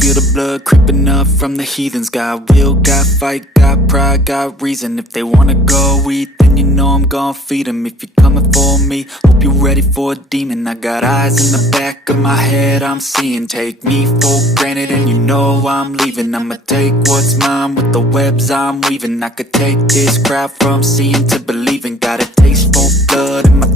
feel the blood creeping up from the heathens. Got will, got fight, got pride, got reason. If they wanna go eat, then you know I'm gon' feed them. If you're coming for me, hope you're ready for a demon. I got eyes in the back of my head, I'm seeing. Take me for granted and you know I'm leaving. I'ma take what's mine with the webs I'm weaving. I could take this crowd from seeing to believing. Got a taste for blood and my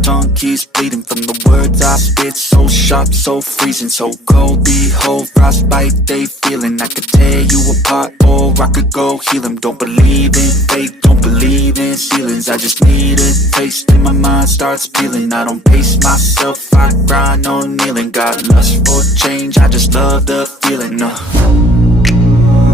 tongue keeps bleeding from the words I spit. So sharp, so freezing, so cold. Behold, frostbite they feeling. I could tear you apart or I could go heal them. Don't believe in fate, don't believe in ceilings. I just need a taste and my mind starts peeling. I don't pace myself, I grind on kneeling. Got lust for change, I just love the feeling.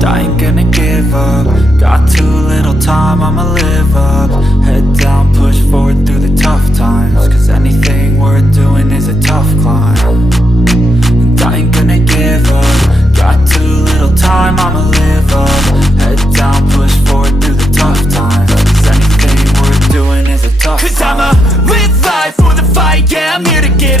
I ain't gonna give up. Got too little time, I'ma live up. Head down, push forward through the tough times. Cause anything worth doing is a tough climb. And I ain't gonna give up. Got too little time, I'ma live up. Head down, push forward through the tough times. Cause anything worth doing is a tough climb. Cause I'ma live life for the fight, yeah, I'm here to get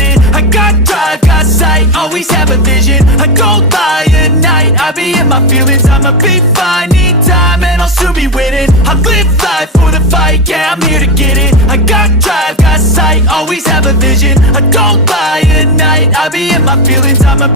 it. I got drive, got sight, always have a vision. I go by at night, I be in my feelings. I'ma be fine, need time and I'll soon be winning. I live life for the fight, yeah, I'm here to get it. I got drive, got sight, always have a vision. I go by at night, I be in my feelings. I'ma